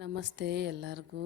ನಮಸ್ತೆ ಎಲ್ಲರಿಗೂ.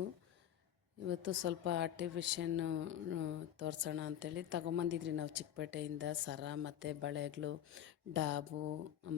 ಇವತ್ತು ಸ್ವಲ್ಪ ಆರ್ಟಿಫಿಷಿಯನ್ನು ತೋರಿಸೋಣ ಅಂಥೇಳಿ ತಗೊಂಬಂದಿದ್ರಿ ನಾವು ಚಿಕ್ಕಪೇಟೆಯಿಂದ ಸರ ಮತ್ತು ಬಳೆಗಳು, ಡಾಬು,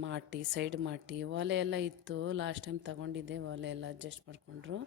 ಮಾಟಿ, ಸೈಡ್ ಮಾಟಿ, ಒಲೆ ಎಲ್ಲ ಇತ್ತು. ಲಾಸ್ಟ್ ಟೈಮ್ ತಗೊಂಡಿದ್ದೆ, ಒಲೆ ಎಲ್ಲ ಅಡ್ಜಸ್ಟ್ ಮಾಡಿಕೊಂಡ್ರು.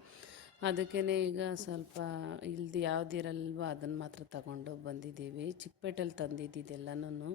ಅದಕ್ಕೇ ಈಗ ಸ್ವಲ್ಪ ಇಲ್ದು ಯಾವುದಿರಲ್ವೋ ಅದನ್ನು ಮಾತ್ರ ತಗೊಂಡು ಬಂದಿದ್ದೀವಿ. ಚಿಕ್ಕಪೇಟೆಯಲ್ಲಿ ತಂದಿದ್ದೆಲ್ಲನೂ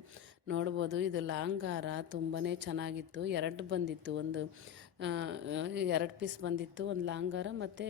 ನೋಡ್ಬೋದು. ಇದು ಲಾಂಗ್ ಹಾರ ತುಂಬಾ ಚೆನ್ನಾಗಿತ್ತು. ಎರಡು ಬಂದಿತ್ತು, ಒಂದು 2 ಪೀಸ್ ಬಂದಿತ್ತು, ಒಂದು ಲಾಂಗ್ ಹಾರ ಮತ್ತು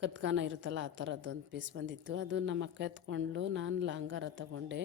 ಕತ್ಕಾನ ಇರುತ್ತಲ್ಲ ಆ ಥರದ್ದೊಂದು ಪೀಸ್ ಬಂದಿತ್ತು. ಅದು ನಮ್ಮ ಅಕ್ಕ ಎತ್ಕೊಂಡು ನಾನು ಲಾಂಗ್ ಹಾರ ತಗೊಂಡೆ.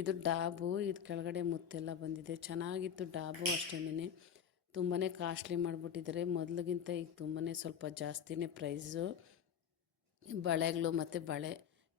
ಇದು ಡಾಬು, ಇದು ಕೆಳಗಡೆ ಮುತ್ತೆಲ್ಲ ಬಂದಿದೆ, ಚೆನ್ನಾಗಿತ್ತು. ಡಾಬು ಅಷ್ಟೇನೆ ತುಂಬಾ ಕಾಸ್ಟ್ಲಿ ಮಾಡಿಬಿಟ್ಟಿದ್ದಾರೆ. ಮೊದಲಿಗಿಂತ ಈಗ ತುಂಬಾ ಸ್ವಲ್ಪ ಜಾಸ್ತಿನೇ ಪ್ರೈಸು. ಬಳೆಗಳು ಮತ್ತು ಬಳೆ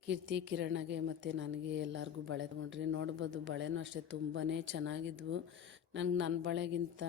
ಕೀರ್ತಿ, ಕಿರಣಗೆ ಮತ್ತು ನನಗೆ ಎಲ್ಲರಿಗೂ ಬಳೆ ತೊಗೊಂಡ್ರಿ. ನೋಡ್ಬೋದು, ಬಳೆನೂ ಅಷ್ಟೇ ತುಂಬಾ ಚೆನ್ನಾಗಿದ್ವು. ನನ್ನ ಬಳೆಗಿಂತ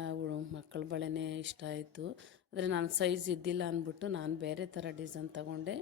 ಮಕ್ಕಳ ಬಳೆನೇ ಇಷ್ಟ ಆಯಿತು. ಆದರೆ ನನ್ನ ಸೈಜ್ ಇದ್ದಿಲ್ಲ ಅಂದ್ಬಿಟ್ಟು ನಾನು ಬೇರೆ ಥರ ಡಿಸೈನ್ ತಗೊಂಡೆ.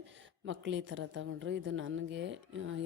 ಮಕ್ಕಳು ಈ ಥರ ತಗೊಂಡ್ರು. ಇದು ನನಗೆ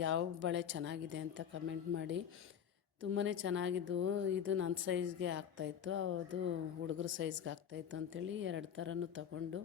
ಯಾವ ಬಳೆ ಚೆನ್ನಾಗಿದೆ ಅಂತ ಕಮೆಂಟ್ ಮಾಡಿ. ತುಂಬಾ ಚೆನ್ನಾಗಿದ್ದವು. ಇದು ನನ್ನ ಸೈಜ್ಗೆ ಆಗ್ತಾಯಿತ್ತು, ಅದು ಹುಡುಗರ ಸೈಜ್ಗೆ ಆಗ್ತಾಯಿತ್ತು ಅಂಥೇಳಿ 2 ಥರನೂ ತಗೊಂಡು.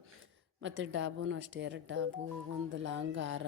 ಮತ್ತು ಡಾಬುನೂ ಅಷ್ಟೇ 2 ಡಾಬು, ಒಂದು ಲಾಂಗ್ ಹಾರ,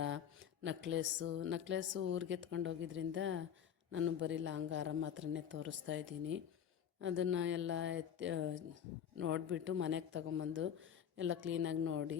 ನಕ್ಲೆಸ್ಸು ಊರಿಗೆ ಎತ್ಕೊಂಡು ಹೋಗಿದ್ರಿಂದ ನಾನು ಬರೀ ಲಾಂಗ್ ಹಾರ ಮಾತ್ರನೇ ತೋರಿಸ್ತಾ ಇದ್ದೀನಿ. ಅದನ್ನು ಎಲ್ಲ ನೋಡಿಬಿಟ್ಟು ಮನೆಗೆ ತಗೊಂಬಂದು ಎಲ್ಲ ಕ್ಲೀನಾಗಿ ನೋಡಿ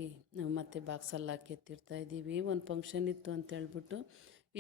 ಮತ್ತು ಬಾಕ್ಸಲ್ಲಿ ಹಾಕಿ ಎತ್ತಿಡ್ತಾಯಿದ್ದೀವಿ. ಒಂದು ಫಂಕ್ಷನ್ ಇತ್ತು ಅಂತೇಳ್ಬಿಟ್ಟು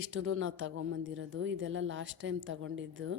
ಇಷ್ಟನ್ನು ನಾವು ತಗೊಂಬಂದಿರೋದು. ಇದೆಲ್ಲ ಲಾಸ್ಟ್ ಟೈಮ್ ತಗೊಂಡಿದ್ದು.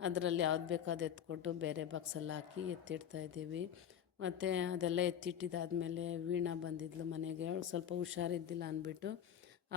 ಅದರಲ್ಲಿ ಯಾವ್ದು ಬೇಕೋ ಅದು ಎತ್ಕೊಟ್ಟು ಬೇರೆ ಬಾಕ್ಸಲ್ಲಿ ಹಾಕಿ ಎತ್ತಿಡ್ತಾಯಿದ್ದೀವಿ. ಮತ್ತು ಅದೆಲ್ಲ ಎತ್ತಿಟ್ಟಿದ್ದಾದಮೇಲೆ ವೀಣಾ ಬಂದಿದ್ಲು ಮನೆಗೆ. ಸ್ವಲ್ಪ ಹುಷಾರಿದ್ದಿಲ್ಲ ಅಂದ್ಬಿಟ್ಟು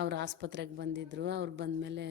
ಅವ್ರು ಆಸ್ಪತ್ರೆಗೆ ಬಂದಿದ್ದರು. ಅವ್ರು ಬಂದಮೇಲೆ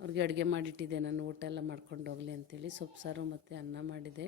ಅವ್ರಿಗೆ ಅಡುಗೆ ಮಾಡಿಟ್ಟಿದ್ದೆ, ನಾನು ಊಟ ಎಲ್ಲ ಮಾಡ್ಕೊಂಡು ಹೋಗಲಿ ಅಂಥೇಳಿ ಸೊಪ್ಪು ಸಾರು ಮತ್ತು ಅನ್ನ ಮಾಡಿದೆ.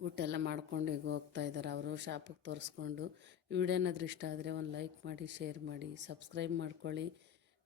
ಊಟ ಎಲ್ಲ ಮಾಡ್ಕೊಂಡು ಈಗ ಹೋಗ್ತಾಯಿದ್ದಾರೆ ಅವರು ಶಾಪಿಗೆ ತೋರಿಸ್ಕೊಂಡು. ವಿಡಿಯೋ ಏನಾದರೂ ಇಷ್ಟ ಆದರೆ ಒಂದು ಲೈಕ್ ಮಾಡಿ, ಶೇರ್ ಮಾಡಿ, ಸಬ್ಸ್ಕ್ರೈಬ್ ಮಾಡ್ಕೊಳ್ಳಿ.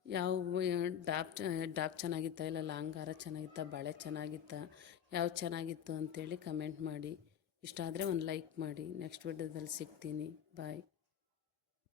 ಯಾವ ಡಾಬ್ ಚೆನ್ನಾಗಿತ್ತಾ ಇಲ್ಲ ಲಾಂಗ್ ಹಾರ ಚೆನ್ನಾಗಿತ್ತಾ, ಬಳೆ ಚೆನ್ನಾಗಿತ್ತಾ, ಯಾವ್ದು ಚೆನ್ನಾಗಿತ್ತು ಅಂಥೇಳಿ ಕಮೆಂಟ್ ಮಾಡಿ. ಇಷ್ಟ ಆದರೆ ಒಂದು ಲೈಕ್ ಮಾಡಿ. ನೆಕ್ಸ್ಟ್ ವಿಡಿಯೋದಲ್ಲಿ ಸಿಗ್ತೀನಿ. ಬಾಯ್.